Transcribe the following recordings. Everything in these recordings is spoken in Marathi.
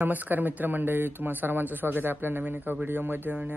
नमस्कार मित्रमंडळी, तुम्हाला सर्वांचं स्वागत आहे आपल्या नवीन एका व्हिडिओमध्ये. आणि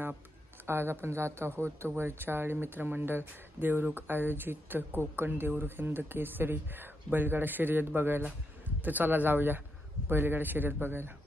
आज आपण जात आहोत वरचाळी मित्रमंडळ देवरुख आयोजित कोकण देवरुख हिंद केसरी बैलगाडा शर्यत बघायला. तर चला जाऊया बैलगाडा शर्यत बघायला.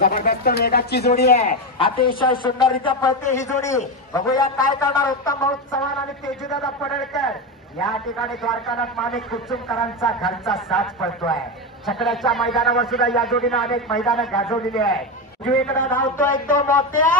जबरदस्त वेगाची जोडी आहे. अतिशय सुंदररित्या पळते ही जोडी. बघूया काय करणार उत्तम भाऊ चव्हाण आणि तेजूदादा पडळकर. या ठिकाणी द्वारकानाथ माणिक कुचुमकरांचा घरचा साथ पळतोय. छकड्याच्या मैदानावर सुद्धा या जोडीनं अनेक मैदानं गाजवलेली आहे. उजवीकडे धावतो एक दोन मोत्या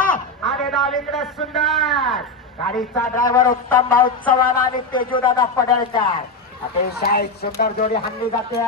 आणि डावीकडे सुंदर. गाडीचा ड्रायव्हर उत्तम भाऊ चव्हाण आणि तेजूदादा पडळकर. अतिशय सुंदर जोडी हाणली जाते.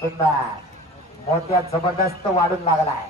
सुंदर मोत्या जबरदस्त वाढून लागलाय.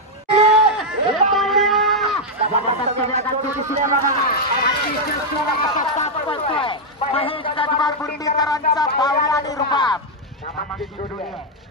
आणि रुबाब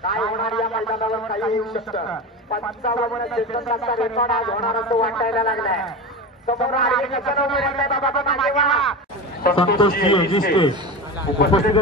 काय होणार या मैदानावर काही येऊ शकतं. 55 सेकंदाचा रेकॉर्ड आज होणार असं वाटायला लागलाय. समोर उपस्थित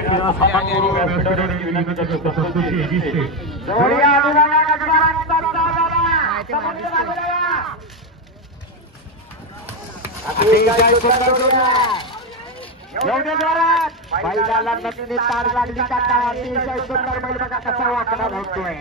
बैलाला नक्की तार लागली का काय. अतिशय सुंदर बैल बघा कसा वाकडा होतोय.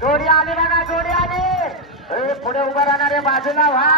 जोडी आली बघा, जोडी आली. पुढे उभं राहणारे बाजूला व्हा.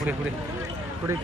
पुढे पुढे पुढे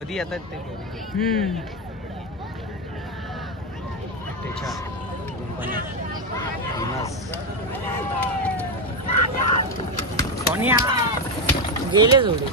कधी येतात ते. सोनिया गेले जोडे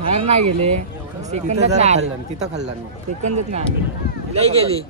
बाहेर नाही गेले. सेकंदात नाही तिथं खाल्ला सेकंदात नाही गेली.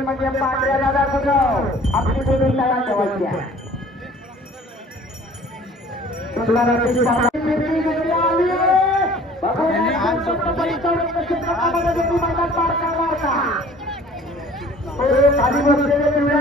म्हणजे पांढऱ्याला दाखवतो आपली जोडी तयार ठेवायची आहे. खाली बसलेले पिवळ्या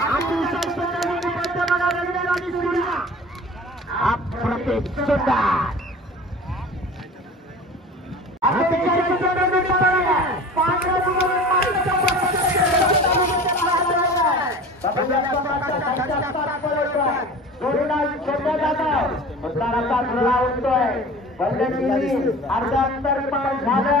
अर्धा अंतर पास झालं.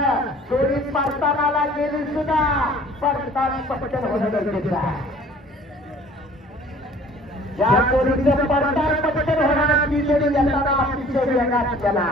जोडी परतानाला गेली सुद्धा परताना पटकन होणं गरजेचं आहे. ज्या जोडीचं परतान पटकन होणार ती जोडी येताना अतिशय वेगात गेला.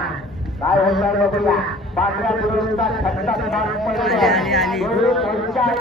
काय होणार बघूया. पांढऱ्या जोडीचा खड्डात भाग पडला.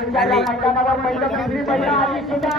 मैदानावर पहिलं दुसरी महिला आली सुद्धा.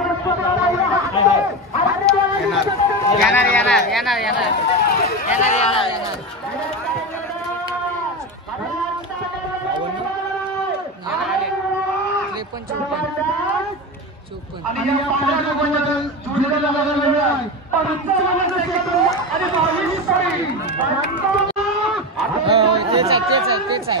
तेच आहे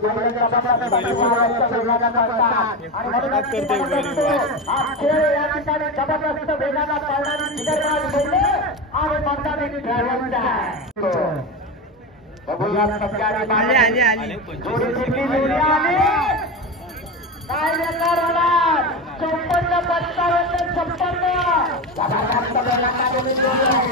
जबरदस्त वेगाला पावणारी निसर्गात बोलले आणि मतदार ड्रायव्हरचा बघूया आली काय देणार होणार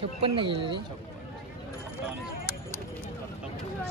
56 गेली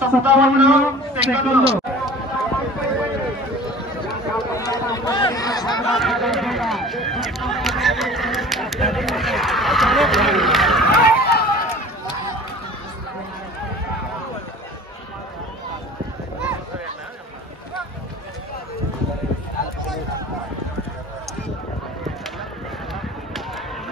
57 सेकंद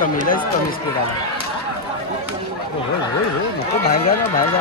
कमी स्पीड आला नको बाहेर जा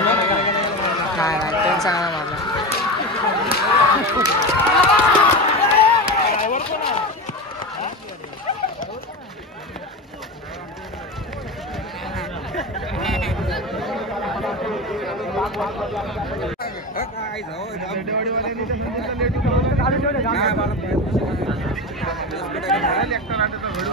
ना नाही चांगला माझा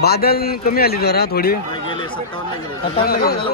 बादल कमी आली जरा थोडी गेले 57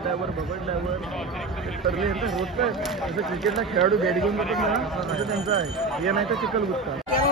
ड्रायव्हर भगत ड्रायव्हर तर रोजचं क्रिकेटला खेळाडू बॅट घेऊन जातात ना असं त्यांचं आहे हे नाही तर चिखल गुत्ता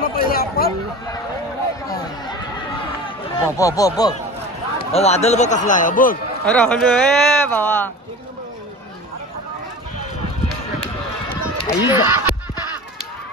पहिले आपण बघ वादल बघ कसला आहे बघ अरे हलो ए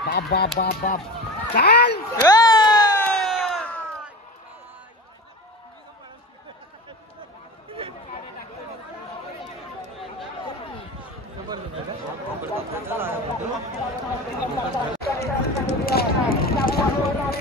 बाबा बाप चाल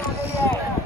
Thank you.